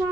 जय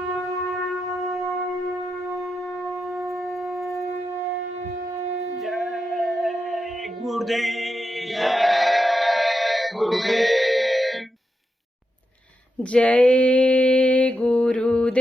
गुरुदेव। जय गुरुदेव। जय गुरुदेव।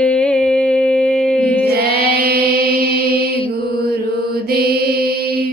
जय गुरुदेव।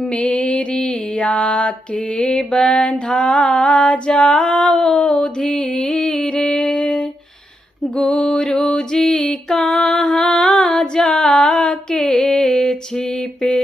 मेरी आके बंधा जाओ धीरे, गुरु जी कहाँ जाके छिपे।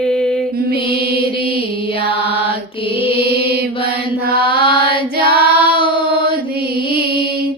मेरी आके बंधा जाओ धीर,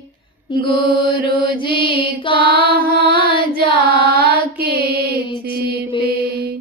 गुरु जी कहाँ जाके छिपे।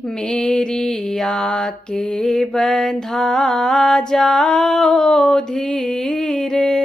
मेरी आके बंधा जाओ धीरे,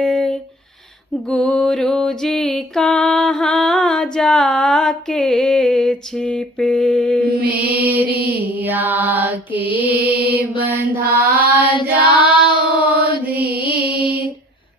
गुरु जी कहाँ जाके छिपे। मेरी आके बंधा जाओ धीर,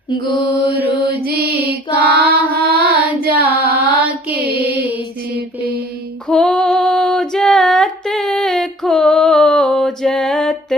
गुरु जी कहाँ जाके छिपे। खोजत खोजत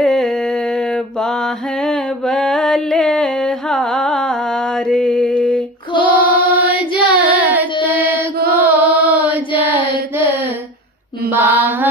बाह बलहारे, खोजत खोजत बाह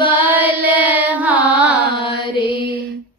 बलहारे।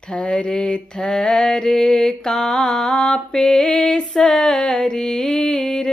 थर थर कांपे शरीर,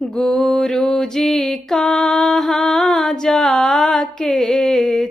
गुरु जी कहाँ जाके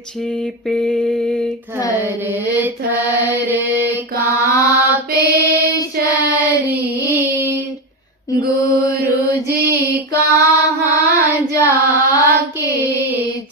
छिपे। थर थर कांपे शरीर, गुरु जी कहाँ जाके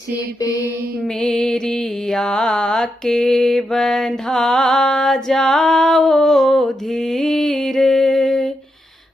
छिपे। मेरी आके बंधा जाओ धीरे,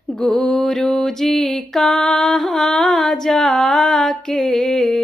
गुरु जी कहाँ जाके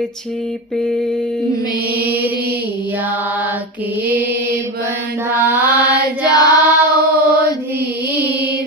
छिपे। मेरी आके बंधा जाओ धीर,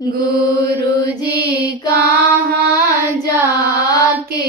गुरु जी कहाँ जाके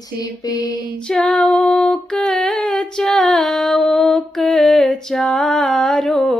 छिपे। चौक चौक चारों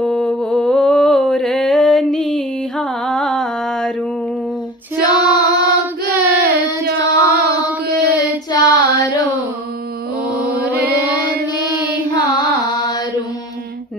ओर निहारूं, चौक चौक चारों ओर निहारूं।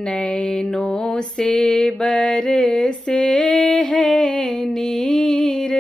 नैनों से बरसे हैं नीर,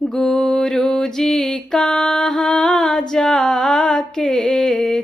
गुरु जी कहाँ जाके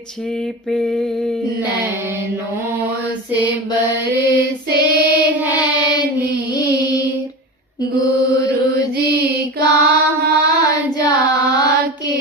छिपे। नैनों से बरसे हैं नीर, गुरु जी कहाँ जाके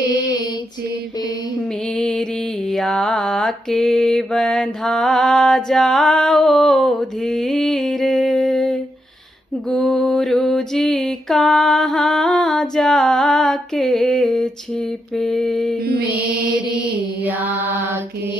छिपे। मेरी आके बंधा जाओ धीरे, गुरु जी कहाँ जाके छिपे। मेरी आके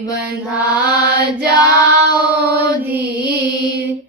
बंधा जाओ धीर,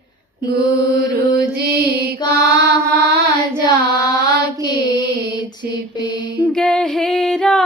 गुरु जी कहाँ जाके छिपे। गहरा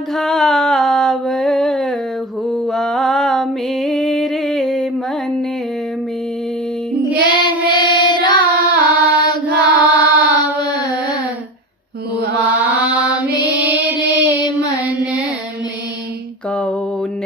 घाव हुआ मेरे मन में, गहरा घाव हुआ मेरे मन में। कौन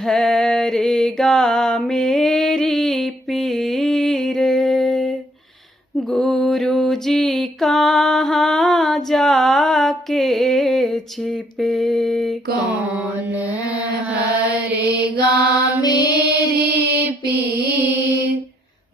हरेगा मेरी पीर, गुरु जी कहाँ जाके छिपे। कौन हरेगा मेरी पीर,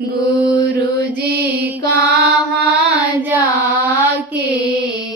गुरु जी कहाँ जाके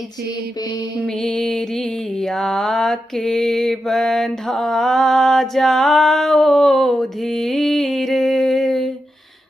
छिपे। मेरी आके बंधा जाओ धीरे,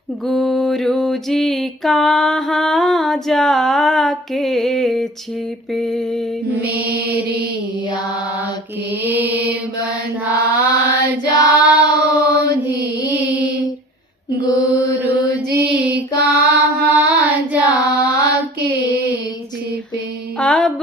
गुरु जी कहाँ जाके छिपे। मेरी आके बंधा जाओ धीर, गुरु जी कहाँ जाके छिपे। अब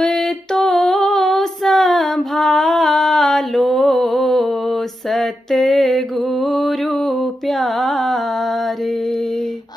तो संभालो सतगुरु प्यारे।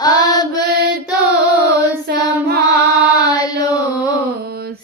अब तो संभालो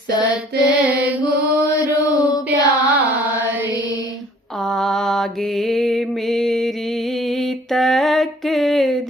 सतगुरु प्यारे। आगे मेरी तकदीर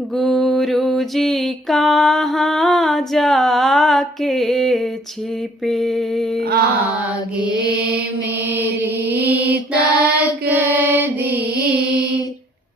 गुरु जी कहाँ जाके छिपे। आगे मेरी तकदीर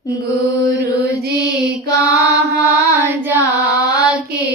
गुरु जी कहाँ जाके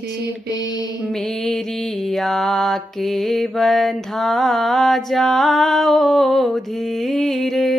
छिपे। मेरी आके बंधा जाओ धीरे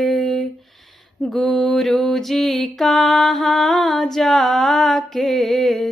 गुरु जी कहाँ जाके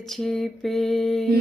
छिपे।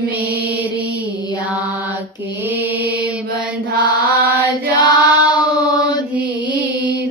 मेरी आके बंधा जाओ धीर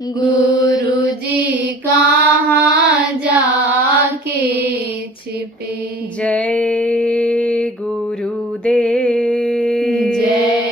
गुरु जी कहाँ जाके छिपे। जय गुरुदेव। जय।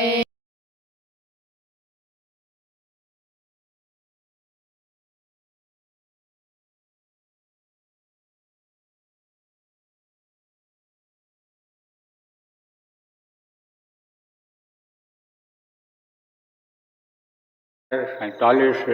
सैंतालीस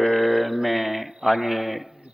में यानी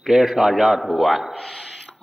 देश आज़ाद हुआ।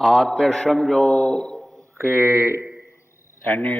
आप ये समझो कि यानी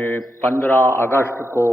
15 अगस्त को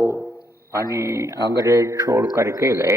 यानी अंग्रेज छोड़ करके गए,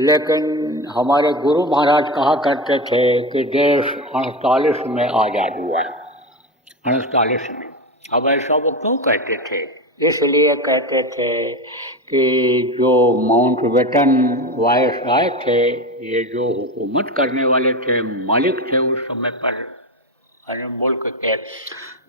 लेकिन हमारे गुरु महाराज कहा करते थे कि देश 48 में आज़ाद हुआ है। 48 में। अब ऐसा वो क्यों कहते थे? इसलिए कहते थे कि जो माउंटबेटन वायसराय थे, ये जो हुकूमत करने वाले थे, मालिक थे उस समय पर अन्य मुल्क के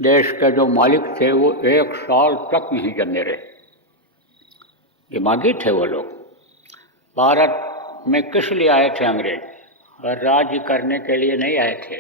देश के जो मालिक थे, वो 1 साल तक नहीं जमे रहे। दिमागी थे वो लोग। भारत में किस लिए आए थे अंग्रेज? राज्य करने के लिए नहीं आए थे,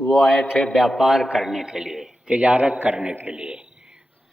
वो आए थे व्यापार करने के लिए, तिजारत करने के लिए।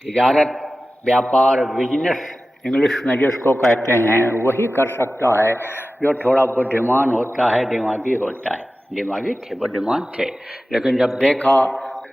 तिजारत, व्यापार, बिजनेस इंग्लिश में जिसको कहते हैं, वही कर सकता है जो थोड़ा बुद्धिमान होता है, दिमागी होता है। दिमागी थे, बुद्धिमान थे, लेकिन जब देखा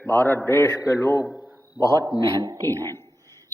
भारत देश के लोग बहुत मेहनती हैं,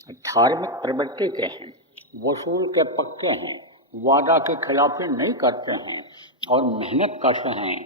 धार्मिक प्रवृत्ति के हैं, वसूल के पक्के हैं, वादा की खिलाफी नहीं करते हैं और मेहनत करते हैं,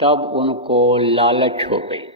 तब उनको लालच हो गई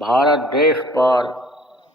भारत देश पर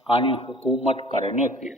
यानी हुकूमत करने की।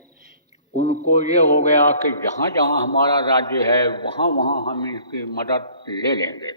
उनको ये हो गया कि जहाँ जहाँ हमारा राज्य है वहाँ वहाँ हम इसकी मदद ले लेंगे।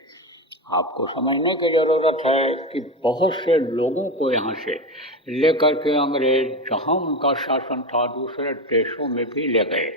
आपको समझने की ज़रूरत है कि बहुत से लोगों को यहाँ से लेकर के अंग्रेज जहाँ उनका शासन था दूसरे देशों में भी ले गए।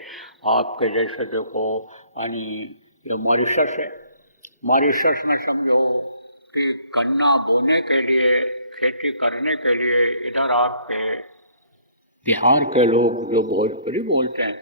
आपके जैसे देखो यानी ये मॉरिशस है, मॉरिशस में समझो कि गन्ना बोने के लिए, खेती करने के लिए इधर आपके बिहार के लोग जो भोजपुरी बोलते हैं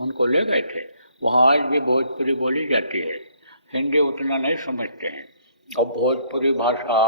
उनको ले गए थे। वहाँ आज भी भोजपुरी बोली जाती है, हिंदी उतना नहीं समझते हैं और भोजपुरी भाषा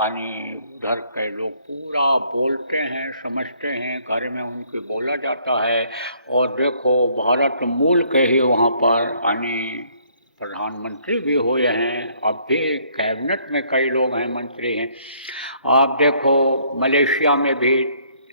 यानी उधर के लोग पूरा बोलते हैं, समझते हैं, घर में उनकी बोला जाता है। और देखो भारत मूल के ही वहाँ पर यानी प्रधानमंत्री भी हुए हैं, अब भी कैबिनेट में कई लोग हैं, मंत्री हैं। आप देखो मलेशिया में भी,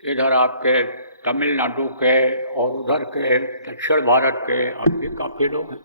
इधर आपके तमिलनाडु के और उधर के दक्षिण भारत के अब भी काफ़ी लोग हैं,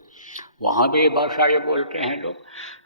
वहाँ भी भाषा ये बोलते हैं लोग।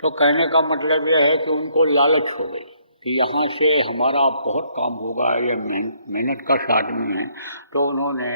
तो कहने का मतलब यह है कि उनको लालच हो गई कि यहाँ से हमारा बहुत काम होगा, ये मेहनत का आदमी है। तो उन्होंने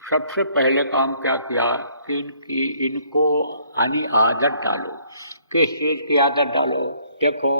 सबसे पहले काम क्या किया कि इनको यानी आदत डालो। किस चीज़ की आदत डालो? देखो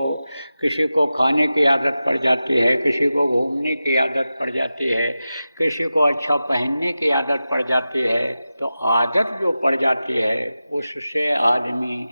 किसी को खाने की आदत पड़ जाती है, किसी को घूमने की आदत पड़ जाती है, किसी को अच्छा पहनने की आदत पड़ जाती है। तो आदत जो पड़ जाती है उससे आदमी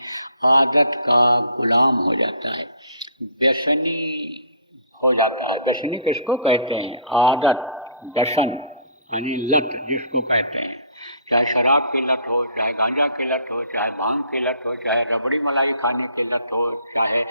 आदत का गुलाम हो जाता है, व्यसनी हो जाता है। व्यसनी किसको कहते हैं? आदत, व्यसन यानी लत जिसको कहते हैं। चाहे शराब की लत हो, चाहे गांजा की लत हो, चाहे भांग की लत हो, चाहे रबड़ी मलाई खाने की लत हो, चाहे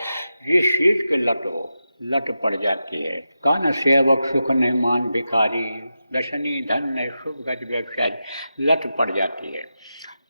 जिस चीज़ की लत हो, लट पड़ जाती है। कान सेवक सुख नहीं मान भिखारी, दशनी धन नहीं शुभ गज व्यवसायी, लट पड़ जाती है।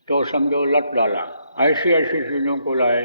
तो समझो लट डाला, ऐसी ऐसी चीज़ों को लाए।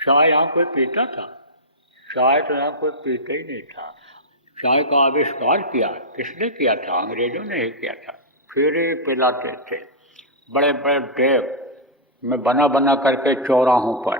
चाय यहाँ कोई पीता था? चाय तो यहाँ कोई पीता ही नहीं था। चाय का आविष्कार किया किसने किया था? अंग्रेजों ने ही किया था। फिर ही पिलाते थे बड़े बड़े डेग में बना बना करके चौराहों पर,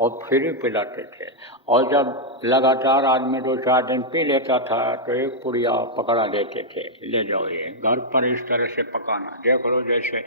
और फिर ही पिलाते थे। और जब लगातार आदमी 2-4 दिन पी लेता था तो एक पुड़िया पकड़ा देते थे, ले जाओ ये घर पर इस तरह से पकाना। देख लो जैसे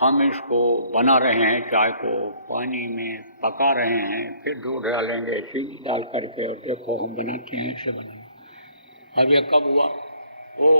हम इसको बना रहे हैं, चाय को पानी में पका रहे हैं, फिर दूध डालेंगे चीनी डाल करके, और देखो हम बनाते हैं ऐसे बनाए। अब ये कब हुआ? वो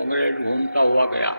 अंग्रेज घूमता हुआ गया,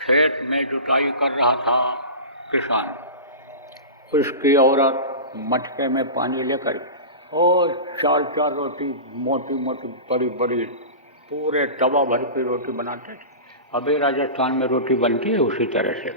खेत में जुताई कर रहा था किसान, उसकी औरत मटके में पानी लेकर और 4-4 रोटी मोटी मोटी बड़ी बड़ी पूरे तवा भर की रोटी बनाते थे। अभी राजस्थान में रोटी बनती है उसी तरह से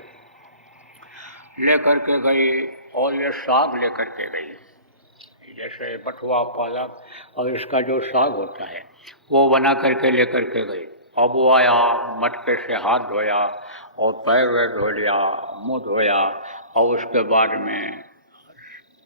लेकर के गई। और ये साग लेकर के गई, जैसे बथुआ पालक और इसका जो साग होता है वो बना करके लेकर के गई। अब वो आया, मटके से हाथ धोया और पैर वैर धो लिया, मुँह धोया, और उसके बाद में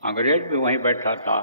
अंग्रेज भी वहीं बैठा था।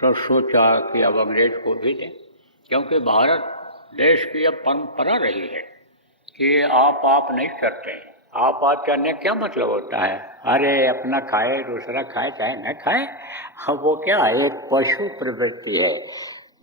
तो सोचा कि अब अंग्रेज को भी दें, क्योंकि भारत देश की अब परंपरा रही है कि आप नहीं करते। आप करने क्या मतलब होता है? अरे अपना खाए दूसरा खाए चाहे न खाए, अब वो क्या एक पशु प्रवृत्ति है,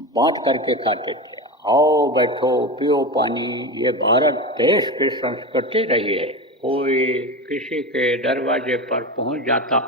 बांट करके खाते थे। आओ बैठो पियो पानी, ये भारत देश की संस्कृति रही है। कोई किसी के दरवाजे पर पहुंच जाता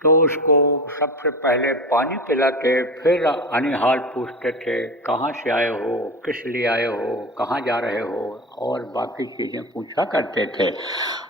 तो उसको सबसे पहले पानी पिलाते, फिर अनिहाल पूछते थे कहाँ से आए हो, किस लिए आए हो, कहाँ जा रहे हो, और बाकी चीज़ें पूछा करते थे।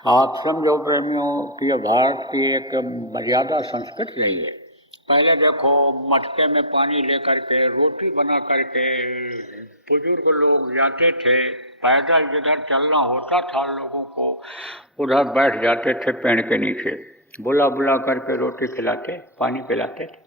आप समझो प्रेमियों कि भारत की एक मर्यादा संस्कृति नहीं है। पहले देखो मटके में पानी लेकर के रोटी बना करके बुजुर्ग लोग जाते थे, पैदल जिधर चलना होता था लोगों को उधर बैठ जाते थे पेड़ के नीचे, बुला बुला करके रोटी खिलाते, पानी पिलाते थे।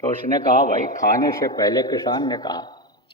तो उसने कहा भाई खाने से पहले, किसान ने कहा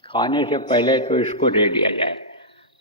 खाने से पहले तो इसको दे दिया जाए।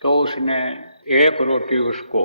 तो उसने एक रोटी उसको,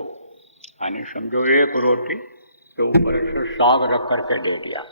यानी समझो एक रोटी के ऊपर से साग रख करके दे दिया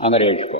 अंग्रेज को।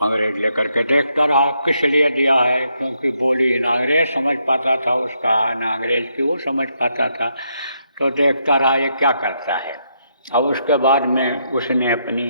अंग्रेज लेकर के देखता रहा किस लिए दिया है, क्योंकि बोली ना अंग्रेज समझ पाता था उसका, ना अंग्रेज की वो समझ पाता था। तो देखता रहा ये क्या करता है। अब उसके बाद में उसने अपनी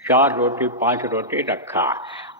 4 रोटी 5 रोटी रखा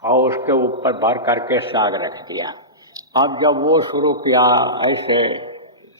और उसके ऊपर भर करके साग रख दिया। अब जब वो शुरू किया ऐसे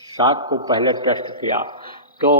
साग को पहले टेस्ट किया, तो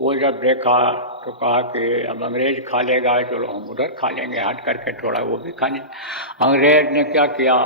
वो जब देखा तो कहा कि अब अंग्रेज खा लेगा, चलो हम उधर खा लेंगे, हट करके थोड़ा वो भी खा लें। अंग्रेज ने क्या किया,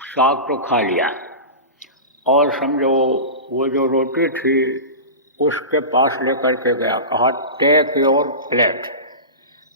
साग तो खा लिया और समझो वो जो रोटी थी उसके पास लेकर के गया, कहा टेक योर प्लेट,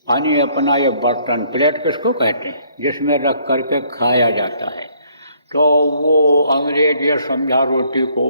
यानी अपना ये बर्तन, प्लेट किसको कहते हैं जिसमें रख करके खाया जाता है। तो वो अंग्रेज ये समझा रोटी को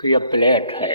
कि ये प्लेट है,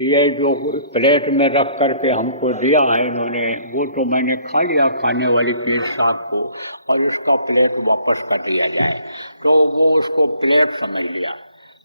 ये जो प्लेट में रख करके हमको दिया है इन्होंने, वो तो मैंने खा लिया खाने वाली चीज़ साग को, और इसका प्लेट वापस कर दिया जाए। तो वो उसको प्लेट समझ लिया।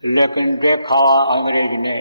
लेकिन देखा अंग्रेज ने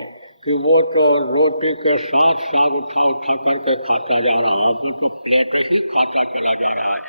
कि वो तो रोटी के साथ साग उठा उठा करके खाता जा रहा है, वो तो प्लेट ही खाता चला जा रहा है।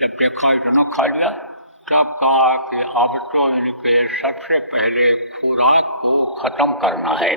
जब देखा इतना खा लिया तब कहा कि अब तो इनके सबसे पहले खुराक को ख़त्म करना है।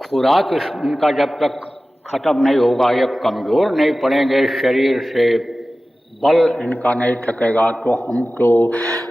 खुराक इनका जब तक ख़त्म नहीं होगा, ये कमज़ोर नहीं पड़ेंगे, शरीर से बल इनका नहीं थकेगा, तो हम तो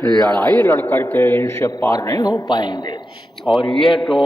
लड़ाई लड़ करके इनसे पार नहीं हो पाएंगे। और ये तो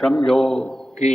समझो कि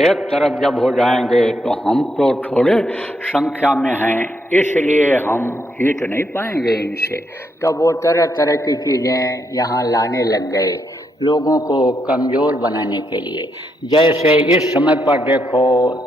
एक तरफ जब हो जाएंगे तो हम तो थोड़े संख्या में हैं, इसलिए हम जीत नहीं पाएंगे इनसे। तब वो तरह तरह की चीज़ें यहाँ लाने लग गए लोगों को कमज़ोर बनाने के लिए। जैसे इस समय पर देखो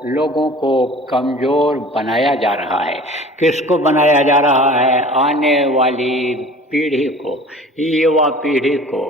लोगों को कमज़ोर बनाया जा रहा है। किसको बनाया जा रहा है? आने वाली पीढ़ी को, युवा पीढ़ी को।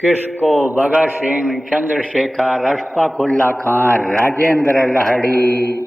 किसको? भगत सिंह, चंद्रशेखर, अशफाक उल्लाह खान, राजेंद्र लाहिड़ी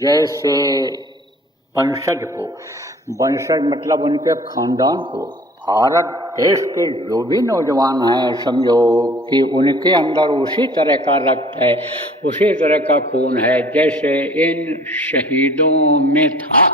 जैसे वंशज को, वंशज मतलब उनके खानदान को, भारत देश के जो भी नौजवान हैं, समझो कि उनके अंदर उसी तरह का रक्त है, उसी तरह का खून है जैसे इन शहीदों में था।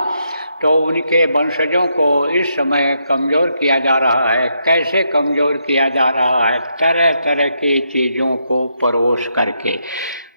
तो उनके वंशजों को इस समय कमज़ोर किया जा रहा है। कैसे कमज़ोर किया जा रहा है? तरह तरह की चीज़ों को परोस करके,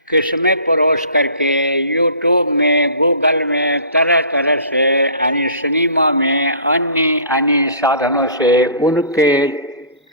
किस्में परोस करके, यूट्यूब में, गूगल में, तरह तरह से, यानी सिनेमा में, अन्य साधनों से उनके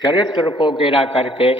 चरित्र को गिरा करके,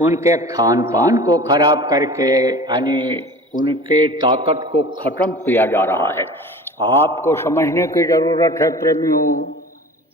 उनके खान पान को खराब करके, यानी उनके ताकत को ख़त्म किया जा रहा है। आपको समझने की ज़रूरत है प्रेमियों।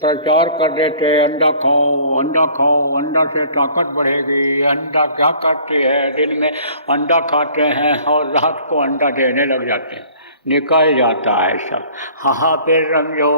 प्रचार कर देते अंडा खाओ, अंडा खाओ, अंडा से ताकत बढ़ेगी। अंडा क्या करती है? दिन में अंडा खाते हैं और रात को अंडा देने लग जाते हैं, निकल जाता है सब। हाँ फिर समझो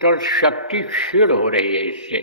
तो शक्ति क्षीण हो रही है इससे।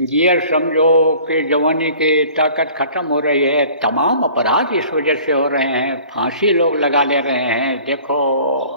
ये समझो कि जवानी की ताकत खत्म हो रही है। तमाम अपराध इस वजह से हो रहे हैं। फांसी लोग लगा ले रहे हैं। देखो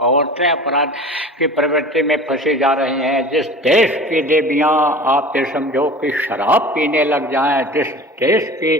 औरतें अपराध की प्रवृत्ति में फंसी जा रही हैं। जिस देश की देवियाँ आप ये समझो कि शराब पीने लग जाएं, जिस देश की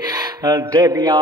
देवियाँ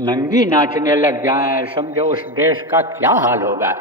नंगी नाचने लग जाएं, समझो उस देश का क्या हाल होगा।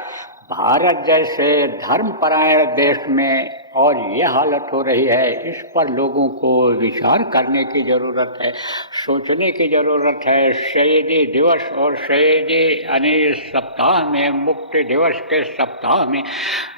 भारत जैसे धर्मपरायण देश में और ये हालत हो रही है, इस पर लोगों को विचार करने की ज़रूरत है, सोचने की ज़रूरत है। शहीदी दिवस और शहीदी यानी सप्ताह में, मुक्ति दिवस के सप्ताह में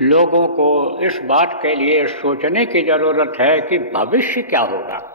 लोगों को इस बात के लिए सोचने की ज़रूरत है कि भविष्य क्या होगा।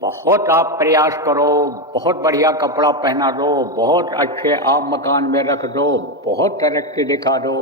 बहुत आप प्रयास करो, बहुत बढ़िया कपड़ा पहना दो, बहुत अच्छे आप मकान में रख दो, बहुत तरक्की दिखा दो,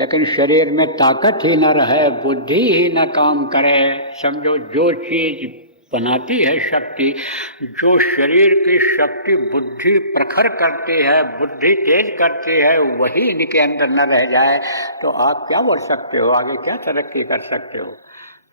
लेकिन शरीर में ताकत ही न रहे, बुद्धि ही न काम करे। समझो जो चीज़ बनाती है शक्ति, जो शरीर की शक्ति बुद्धि प्रखर करती है, बुद्धि तेज करती है, वही इनके अंदर न रह जाए तो आप क्या बढ़ सकते हो, आगे क्या तरक्की कर सकते हो।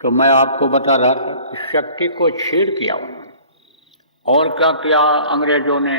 तो मैं आपको बता रहा था शक्ति को छीड़ किया उन्होंने। और क्या किया अंग्रेजों ने?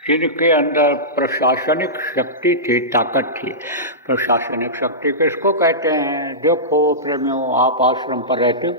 जिनके अंदर प्रशासनिक शक्ति थी, ताकत थी। प्रशासनिक शक्ति किसको कहते हैं? देखो प्रेमियों, आप आश्रम पर रहते हो,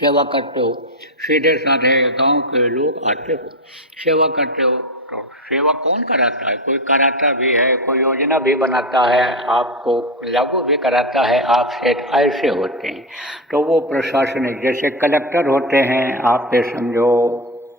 सेवा करते हो, सीधे साधे गांव के लोग आते हो, सेवा करते हो, तो सेवा कौन कराता है? कोई कराता भी है, कोई योजना भी बनाता है, आपको लागू भी कराता है, आपसे ऐसे होते हैं। तो वो प्रशासनिक, जैसे कलेक्टर होते हैं, आप ये समझो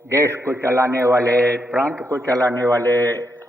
देश को चलाने वाले, प्रांत को चलाने वाले,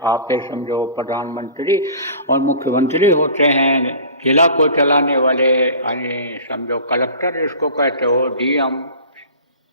आप ये समझो प्रधानमंत्री और मुख्यमंत्री होते हैं, जिला को चलाने वाले, यानी समझो कलेक्टर इसको कहते हो, डीएम,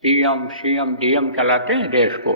पीएम, सीएम, डीएम चलाते हैं देश को।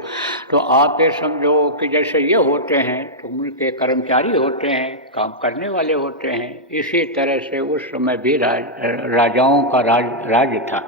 तो आप ये समझो कि जैसे ये होते हैं तो उनके कर्मचारी होते हैं, काम करने वाले होते हैं। इसी तरह से उस समय भी राजाओं का राज्य था।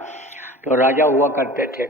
तो राजा हुआ करते थे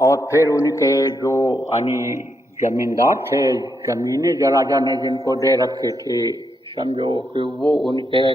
और फिर उनके जो यानी जमींदार थे, ज़मीनें जो राजा ने जिनको दे रखी थी, समझो कि वो उनके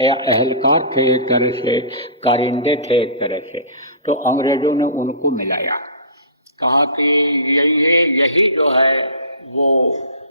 एहलकार थे, एक तरह से कारिंदे थे एक तरह से। तो अंग्रेज़ों ने उनको मिलाया, कहा कि यही जो है वो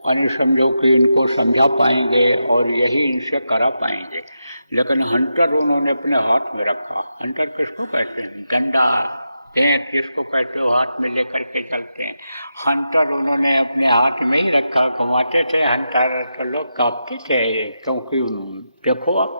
यानी समझो कि इनको समझा पाएंगे और यही इनसे करा पाएंगे। लेकिन हंटर उन्होंने अपने हाथ में रखा। हंटर किसको कहते हैं? डंडा, पेंच जिसको कहते हो, हाथ में लेकर के चलते हैं। हंटर उन्होंने अपने हाथ में ही रखा, घुमाते थे हंटर, तो लोग कांपते थे, क्योंकि देखो आप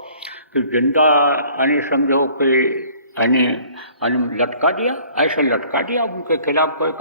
कि जिंदा यानी समझो कि यानी लटका दिया, ऐसे लटका दिया। उनके खिलाफ कोई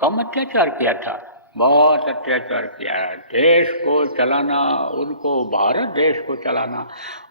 कम अत्याचार किया था, बहुत अत्याचार किया। देश को चलाना उनको, भारत देश को चलाना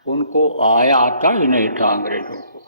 उनको आता ही नहीं था अंग्रेजों को।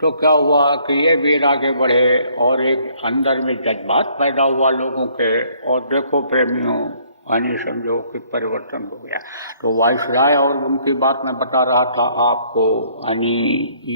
तो क्या हुआ कि ये वीर आगे बढ़े और एक अंदर में जज्बात पैदा हुआ लोगों के, और देखो प्रेमियों यानी समझो कि परिवर्तन हो गया। तो वायसराय और उनकी बात मैं बता रहा था आपको, यानी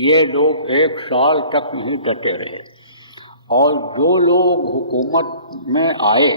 ये लोग 1 साल तक नहीं डटे रहे और जो लोग हुकूमत में आए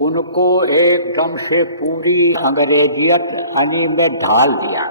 उनको एकदम से पूरी अंग्रेजियत यानी में ढाल दिया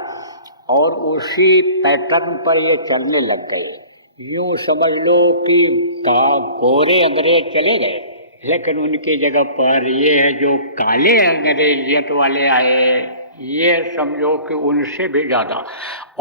और उसी पैटर्न पर ये चलने लग गए। यूँ समझ लो कि गोरे अंग्रेज चले गए, लेकिन उनकी जगह पर ये है जो काले अंग्रेजियत वाले आए, ये समझो कि उनसे भी ज़्यादा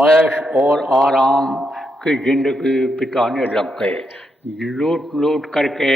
ऐश और आराम की जिंदगी बिताने लग गए। लूट लूट करके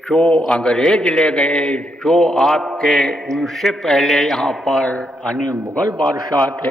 जो अंग्रेज ले गए, जो आपके उनसे पहले यहाँ पर यानी मुग़ल बादशाह थे,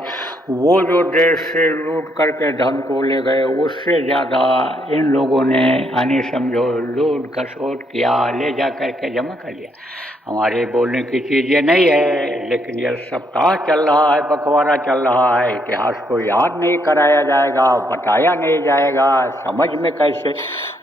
वो जो देश से लूट करके धन को ले गए, उससे ज़्यादा इन लोगों ने यानी समझो लूट खसोट किया, ले जा करके जमा कर लिया। हमारे बोलने की चीज़ ये नहीं है, लेकिन यह सप्ताह चल रहा है, पखवाड़ा चल रहा है, इतिहास को याद नहीं कराया जाएगा, बताया नहीं जाएगा, समझ में कैसे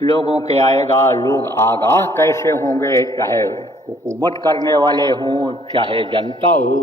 लोगों के आएगा, लोग आगाह कैसे होंगे, चाहे हुकूमत करने वाले हों चाहे जनता हो,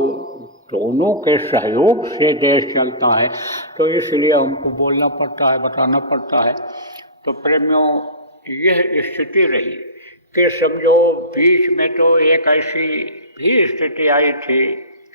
दोनों के सहयोग से देश चलता है। तो इसलिए हमको बोलना पड़ता है, बताना पड़ता है। तो प्रेमियों, यह स्थिति रही कि समझो बीच में तो एक ऐसी भी स्थिति आई थी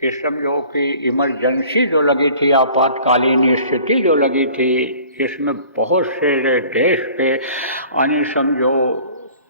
कि समझो कि इमरजेंसी जो लगी थी, आपातकालीन स्थिति जो लगी थी, इसमें बहुत से देश के यानी समझो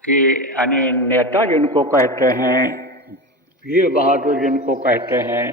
कि यानी नेता जिनको कहते हैं, वीर बहादुर जिनको कहते हैं,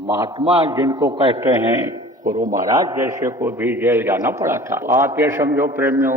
महात्मा जिनको कहते हैं, गुरु महाराज जैसे को भी जेल जाना पड़ा था। आप ये समझो प्रेमियों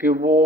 कि वो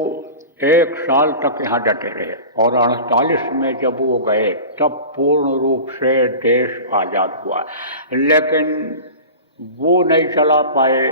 1 साल तक यहाँ डटे रहे और 48 में जब वो गए तब पूर्ण रूप से देश आज़ाद हुआ। लेकिन वो नहीं चला पाए,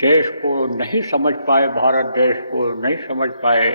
देश को नहीं समझ पाए, भारत देश को नहीं समझ पाए,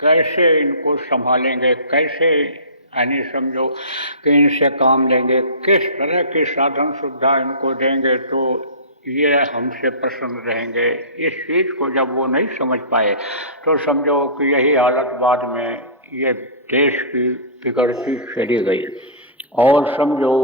कैसे इनको संभालेंगे, कैसे यानी समझो कि इनसे काम लेंगे, किस तरह की साधन सुविधा इनको देंगे तो ये हमसे प्रसन्न रहेंगे। इस चीज़ को जब वो नहीं समझ पाए तो समझो कि यही हालत बाद में ये देश की बिगड़ती चली गई और समझो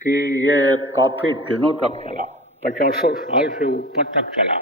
कि ये काफ़ी दिनों तक चला, 50 साल से ऊपर तक चला।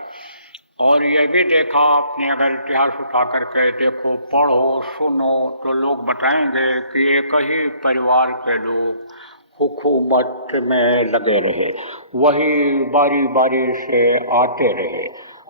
और ये भी देखा आपने, अगर इतिहास उठा करके देखो, पढ़ो, सुनो, तो लोग बताएंगे कि एक ही परिवार के लोग हुकूमत में लगे रहे, वही बारी बारी से आते रहे।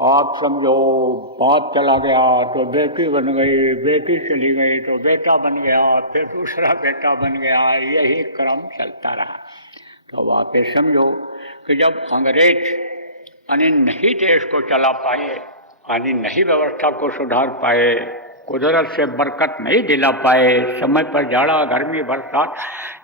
आप समझो बाप चला गया तो बेटी बन गई, बेटी चली गई तो बेटा बन गया, फिर दूसरा बेटा बन गया, यही क्रम चलता रहा। तो अब आप ये समझो कि जब अंग्रेज यानी नहीं देश को चला पाए, यानी नहीं व्यवस्था को सुधार पाए, कुदरत से बरकत नहीं दिला पाए, समय पर जाड़ा गर्मी बरसात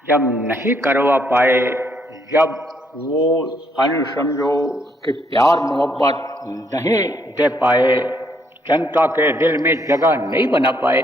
जब नहीं करवा पाए, जब वो यानी समझो कि प्यार मोहब्बत नहीं दे पाए, जनता के दिल में जगह नहीं बना पाए,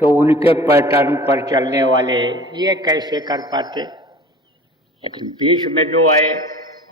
तो उनके पैटर्न पर चलने वाले ये कैसे कर पाते। लेकिन बीच में जो आए,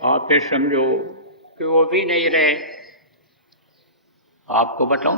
आप ये समझो कि वो भी नहीं रहे। आपको बताऊं,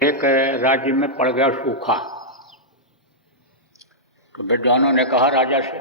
एक राज्य में पड़ गया सूखा, तो विद्वानों ने कहा राजा से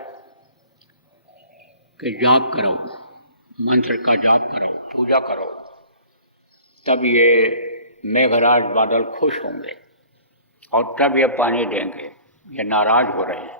कि जाप करो, मंत्र का जाप करो, पूजा करो, तब ये मेघराज बादल खुश होंगे और तब ये पानी देंगे, ये नाराज हो रहे हैं।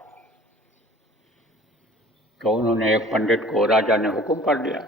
तो उन्होंने एक पंडित को राजा ने हुक्म कर दिया,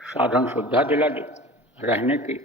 साधन सुविधा दिला दी, रहने की,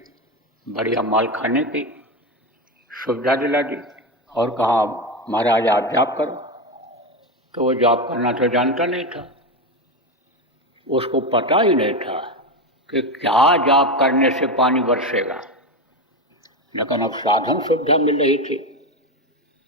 बढ़िया माल खाने की सुविधा दिला दी और कहा महाराज आप जाप करो। तो वो जाप करना तो जानता नहीं था, उसको पता ही नहीं था कि क्या जाप करने से पानी बरसेगा। लेकिन अब साधन सुविधा मिल रही थी,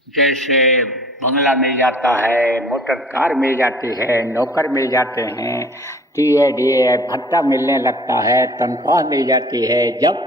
जैसे बंगला मिल जाता है, मोटर कार मिल जाती है, नौकर मिल जाते हैं, टीए भत्ता मिलने लगता है, तनख्वाह मिल जाती है। जब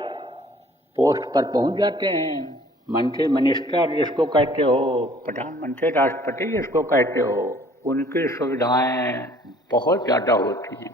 पोस्ट पर पहुंच जाते हैं, मंत्री मिनिस्टर जिसको कहते हो, प्रधानमंत्री राष्ट्रपति जिसको कहते हो, उनकी सुविधाएं बहुत ज़्यादा होती हैं।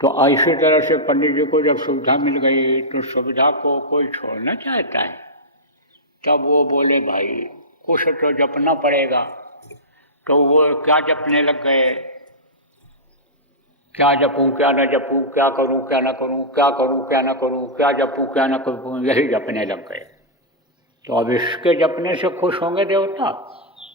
तो इसी तरह से पंडित जी को जब सुविधा मिल गई तो सुविधा को कोई छोड़ना चाहता है। तब वो बोले भाई कुछ तो जपना पड़ेगा। तो वो क्या जपने लग गए, क्या जपूं क्या न जपूं, क्या करूं क्या न करूं, क्या करूं क्या न करूं, क्या जपूं क्या न करूं, यही जपने लग गए। तो अब इसके जपने से खुश होंगे देवता?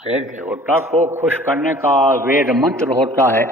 अरे देवता को खुश करने का वेद मंत्र होता है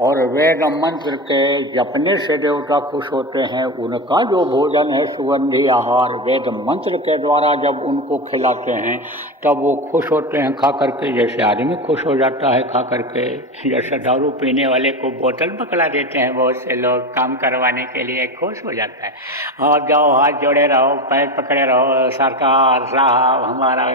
और वेद मंत्र के जपने से देवता खुश होते हैं। उनका जो भोजन है सुगंधी आहार, वेद मंत्र के द्वारा जब उनको खिलाते हैं तब वो खुश होते हैं खा करके, जैसे आदमी खुश हो जाता है खा करके। जैसे दारू पीने वाले को बोतल पकड़ा देते हैं बहुत से लोग काम करवाने के लिए, खुश हो जाता है। और जाओ हाथ जोड़े रहो, पैर पकड़े रहो, सरकार साहब हमारा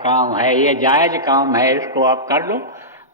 काम है, ये जायज़ काम है, इसको आप कर लो।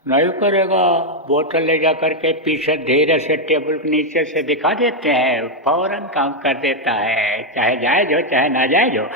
नहीं करेगा, बोतल ले जा करके पीछे धीरे से टेबल के नीचे से दिखा देते हैं, फौरन काम कर देता है, चाहे जायज़ हो चाहे नाजायज़ हो।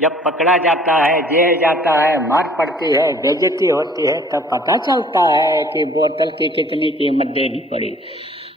जब पकड़ा जाता है, जेल जाता है, मार पड़ती है, बेइज्जती होती है, तब पता चलता है कि बोतल की कितनी कीमत देनी पड़ी।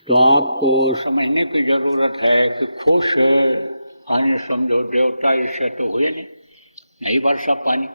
तो आपको समझने की ज़रूरत है कि खुश आने समझो देवता इससे तो हुए नहीं बरसा पानी।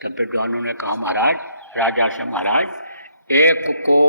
तब विद्वानों ने कहा महाराज, राजा से महाराज एक को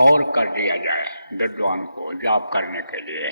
और कर दिया जाए विद्वान को जाप करने के लिए,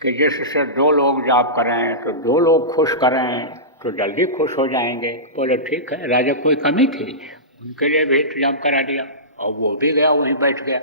कि जिससे 2 लोग जाप करें तो 2 लोग खुश करें तो जल्दी खुश हो जाएंगे। बोले ठीक है। राजा कोई कमी थी, उनके लिए भी इंतजाम करा दिया और वो भी गया वहीं बैठ गया।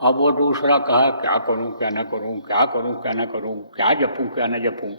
अब वो दूसरा कहा क्या करूं क्या ना करूं, क्या करूं क्या ना करूं, क्या जपूं क्या ना जपूं।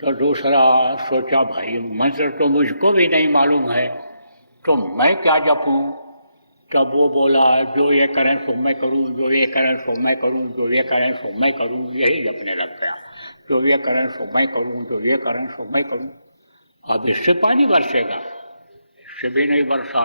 तो दूसरा सोचा भाई मंत्र तो मुझको भी नहीं मालूम है, तो मैं क्या जपूं। तब वो बोला जो ये करें सो मैं करूं, जो ये करें सो मैं करूं, जो ये करें सो मैं करूं, यही जपने लग गया। जो ये करें सो मैं करूं, जो ये करें सो मैं करूं। अब इससे पानी बरसेगा, इससे भी नहीं बरसा।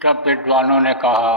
तब विद्वानों ने कहा,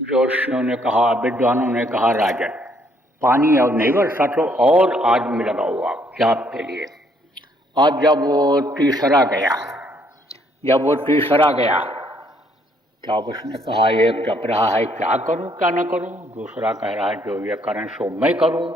जोशियों ने कहा, विद्वानों ने कहा राजन पानी अब नहीं बरसा तो और आदमी लगाओ आप जाप के लिए। अब जब वो तीसरा गया तब उसने कहा एक जप रहा है क्या करूं क्या ना करूं, दूसरा कह रहा है जो ये करें सो मैं करूं।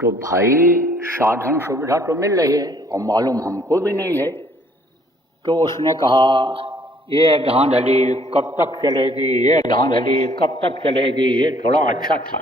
तो भाई साधन सुविधा तो मिल रही है और मालूम हमको भी नहीं है। तो उसने कहा ये धांधली कब तक चलेगी, ये धांधली कब तक चलेगी। ये थोड़ा अच्छा था,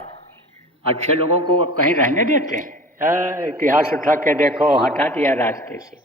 अच्छे लोगों को कहीं रहने देते हैं। इतिहास उठा के देखो, हटा दिया रास्ते से,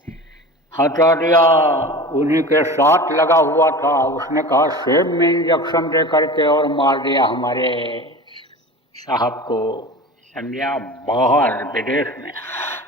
हटा दिया। उन्हीं के साथ लगा हुआ था। उसने कहा सेब में इंजेक्शन दे करके और मार दिया हमारे साहब को, समझा, बाहर विदेश में।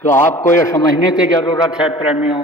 तो आपको ये समझने की ज़रूरत है प्रेमियों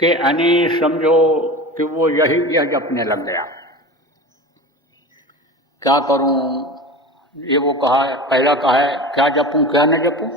कि अनी समझो कि वो यह जपने लग गया। क्या करूं, ये वो कहा, पहला कहा है क्या जपूं क्या न जपूं,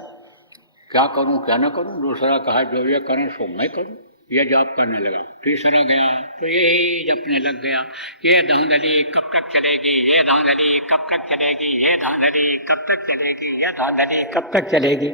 क्या करूं क्या न करूं। दूसरा कहा जो ये करें सो मैं करूं, यह जाप करने लगा। तीसरा गया तो यही जपने लग गया, ये धांधली कब तक चलेगी, ये धांधली कब तक चलेगी, ये धांधली कब तक चलेगी, ये धांधली कब तक चलेगी।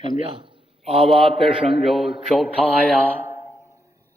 समझा। अब आप समझो चौथा आया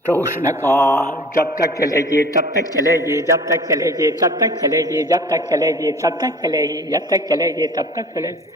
तो उसने कहा जब तक चलेगी तब तक चलेगी, जब तक चलेगी तब तक चलेगी, जब तक चलेगी तब तक चलेगी, जब तक चलेगी तब तक चलेगी।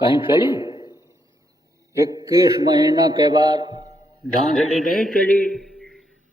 कहीं चली? 21 महीना के बाद धांधली नहीं चली,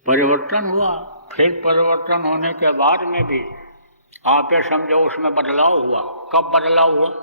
परिवर्तन हुआ। फिर परिवर्तन होने के बाद में भी आप समझो उसमें बदलाव हुआ। कब बदलाव हुआ?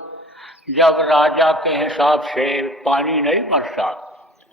जब राजा के हिसाब से पानी नहीं बरसा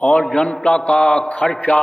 और जनता का खर्चा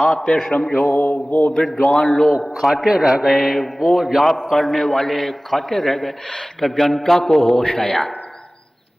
आप समझो वो विद्वान लोग खाते रह गए, वो जाप करने वाले खाते रह गए, तब जनता को होश आया,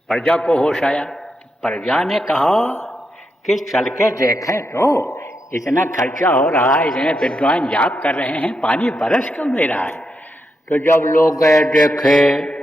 प्रजा को होश आया। प्रजा ने कहा कि चल के देखें तो इतना खर्चा हो रहा है, इतने विद्वान जाप कर रहे हैं, पानी बरस क्यों नहीं रहा है। तो जब लोग गए देखे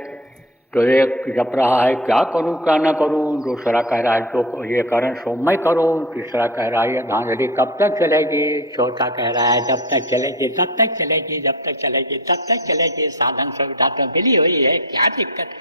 तो एक जप रहा है क्या करूं क्या ना करूं, दूसरा कह रहा है जो ये करें सो मैं करूं, तीसरा कह रहा है ये धांधली कब तक चलेगी, चौथा कह रहा है जब तक चलेगी तब तक चलेगी, जब तक चलेगी तब तक चलेगी, साधन सुविधा तो मिली हुई है, क्या दिक्कत।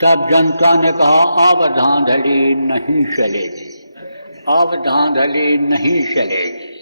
तब जनता ने कहा अब धांधली नहीं चलेगी, अब धांधली नहीं चलेगी,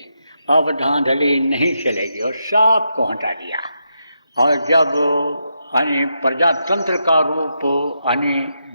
अब धांधली नहीं चलेगी, और सब को हटा दिया। और जब प्रजातंत्र का रूप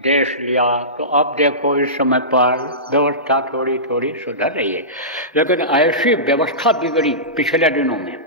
देश लिया तो अब देखो इस समय पर व्यवस्था थोड़ी थोड़ी सुधर रही है, लेकिन ऐसी व्यवस्था बिगड़ी पिछले दिनों में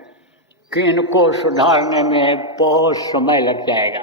कि इनको सुधारने में बहुत समय लग जाएगा।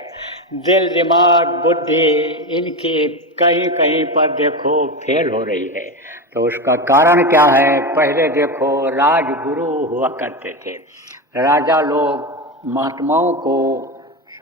दिल दिमाग बुद्धि इनकी कहीं कहीं पर देखो फेल हो रही है। तो उसका कारण क्या है? पहले देखो राजगुरु हुआ करते थे, राजा लोग महात्माओं को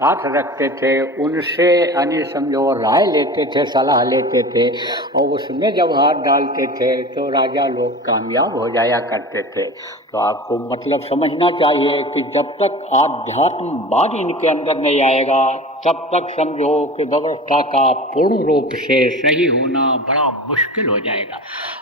साथ रखते थे, उनसे यानी समझो राय लेते थे, सलाह लेते थे, और उसमें जब हाथ डालते थे तो राजा लोग कामयाब हो जाया करते थे। तो आपको मतलब समझना चाहिए कि जब तक आध्यात्मवाद इनके अंदर नहीं आएगा तब तक समझो कि व्यवस्था का पूर्ण रूप से सही होना बड़ा मुश्किल हो जाएगा।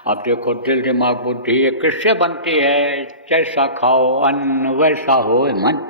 अब देखो, दिल दिमाग बुद्धि ये किससे बनती है? जैसा खाओ अन्न वैसा हो मन,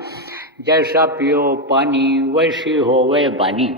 जैसा पियो पानी वैसी हो वह बानी।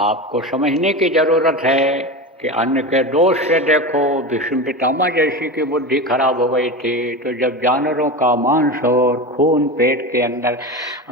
आपको समझने की ज़रूरत है कि अन्न के दोष से देखो, भीष्म पितामह जैसी की बुद्धि खराब हो गई थी, तो जब जानवरों का मांस और खून पेट के अंदर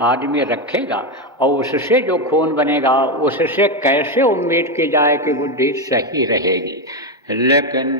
आदमी रखेगा और उससे जो खून बनेगा उससे कैसे उम्मीद की जाए कि बुद्धि सही रहेगी। लेकिन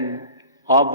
अब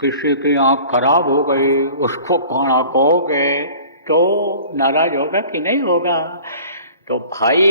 किसी की आँख खराब हो गई, उसको खाना कहोगे तो नाराज होगा कि नहीं होगा? तो भाई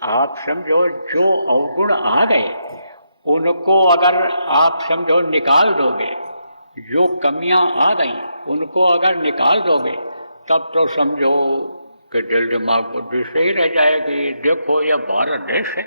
आप समझो, जो अवगुण आ गए उनको अगर आप समझो निकाल दोगे, जो कमियां आ गई उनको अगर निकाल दोगे, तब तो समझो कि दिल दिमाग बुद्धि सही रह जाएगी। देखो, यह भारत देश है,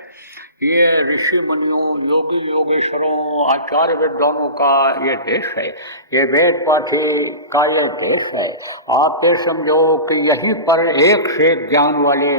ये ऋषि मुनियों, योगी योगेश्वरों, आचार्य विद्वानों का ये देश है, ये वेद पाठी का ये देश है। आप ये समझो कि यहीं पर एक से एक ज्ञान वाले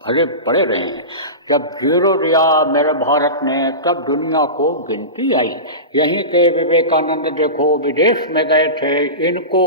भरे पड़े रहे हैं। जब जीरो दिया मेरे भारत ने, तब दुनिया को गिनती आई। यहीं के विवेकानंद देखो विदेश में गए थे, इनको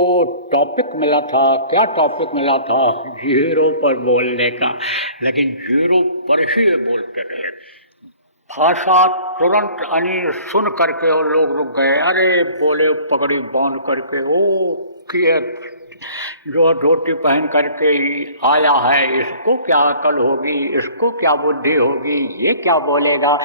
टॉपिक मिला था। क्या टॉपिक मिला था? जीरो पर बोलने का। लेकिन जीरो पर ही ये बोलते रहे। भाषा तुरंत सुन करके वो लोग रुक गए। अरे बोले पगड़ी बांध करके, ओ किए जो धोती पहन करके आया है, इसको क्या अकल होगी, इसको क्या बुद्धि होगी, ये क्या बोलेगा?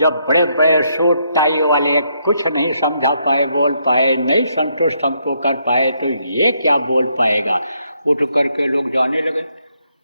जब बड़े बड़े सूट टाई वाले कुछ नहीं समझा पाए, बोल पाए, नहीं संतुष्ट हमको कर पाए, तो ये क्या बोल पाएगा? उठ करके लोग जाने लगे।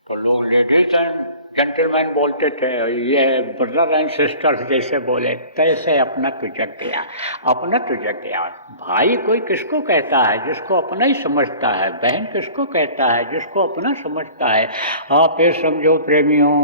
तो लोग लेडीज एंड जेंटलमैन बोलते थे, ये ब्रदर एंड सिस्टर्स जैसे बोले, तैसे अपना तुझक गया, अपना तुझक गया। भाई कोई किसको कहता है? जिसको अपना ही समझता है। बहन किसको कहता है? जिसको अपना समझता है। आप ये समझो प्रेमियों,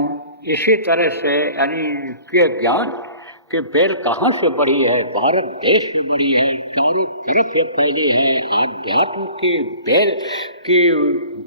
इसी तरह से यानी के ज्ञान कि बेल कहाँ से बढ़ी है? भारत देश में बढ़ी है, चारों तरफ से फैले है। अध्यात्म की बेल की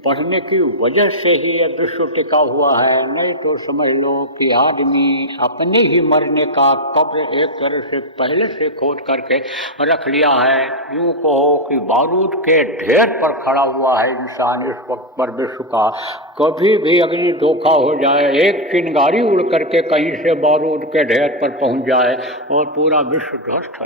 बढ़ने की वजह से ही यह विश्व टिका हुआ है। नहीं तो समझ लो कि आदमी अपने ही मरने का कब्र एक तरह से पहले से खोद करके रख लिया है। यूँ कहो कि बारूद के ढेर पर खड़ा हुआ है इंसान इस वक्त पर विश्व का। कभी भी अग्नि धोखा हो जाए, एक चिंगारी उड़ करके कहीं से बारूद के ढेर पर पहुंच जाए और पूरा विश्व ध्वस्त हो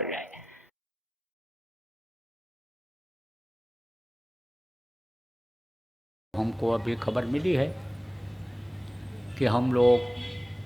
जाए। हमको अभी खबर मिली है कि हम लोग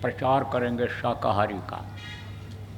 प्रचार करेंगे शाकाहारी का।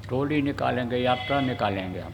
टोली निकालेंगे, यात्रा निकालेंगे, हम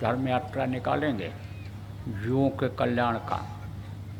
धर्म यात्रा निकालेंगे जीवों के कल्याण का।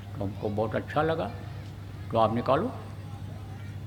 तो हमको बहुत अच्छा लगा, तो आप निकालो।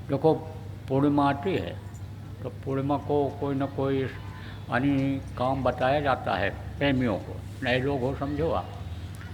देखो, पूर्णिमा आती है तो पूर्णिमा को कोई न कोई काम बताया जाता है प्रेमियों को। नए लोग हो समझो आप।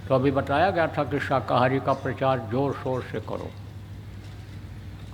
तो अभी बताया गया था कि शाकाहारी का प्रचार जोर शोर से करो।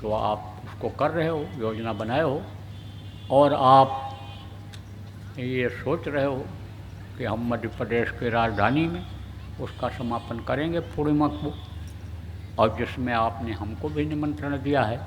तो आप उसको कर रहे हो, योजना बनाए हो, और आप ये सोच रहे हो कि हम मध्य प्रदेश की राजधानी में उसका समापन करेंगे पूर्णिमा को, और जिसमें आपने हमको भी निमंत्रण दिया है।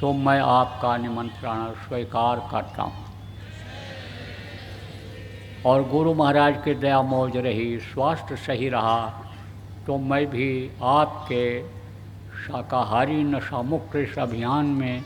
तो मैं आपका निमंत्रण स्वीकार करता हूँ। और गुरु महाराज की दया मौज रही, स्वास्थ्य सही रहा, तो मैं भी आपके शाकाहारी नशा मुक्त इस अभियान में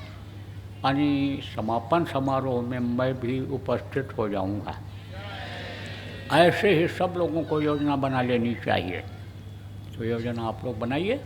समापन समारोह में मैं भी उपस्थित हो जाऊंगा। ऐसे ही सब लोगों को योजना बना लेनी चाहिए। तो योजना आप लोग बनाइए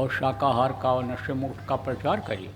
और शाकाहार का और नशे मुक्त का प्रचार करिए।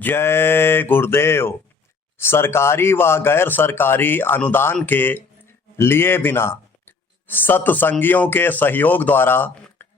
जय गुरुदेव। सरकारी व गैर सरकारी अनुदान के लिए बिना सत्संगियों के सहयोग द्वारा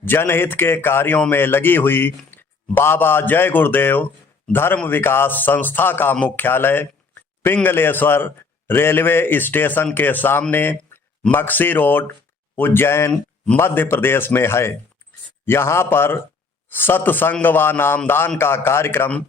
जनहित के कार्यों में लगी हुई बाबा जय गुरुदेव धर्म विकास संस्था का मुख्यालय पिंगलेश्वर रेलवे स्टेशन के सामने मक्सी रोड, उज्जैन, मध्य प्रदेश में है। यहाँ पर सत्संग व नामदान का कार्यक्रम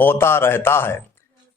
होता रहता है।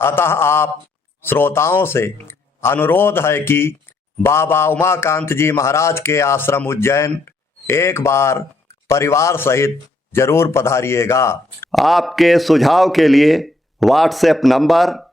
अतः आप श्रोताओं से अनुरोध है कि बाबा उमाकांत जी महाराज के आश्रम उज्जैन एक बार परिवार सहित जरूर पधारिएगा। आपके सुझाव के लिए व्हाट्सएप नंबर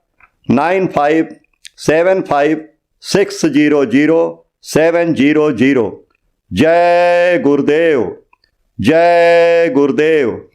9575600700। जय गुरुदेव, जय गुरुदेव।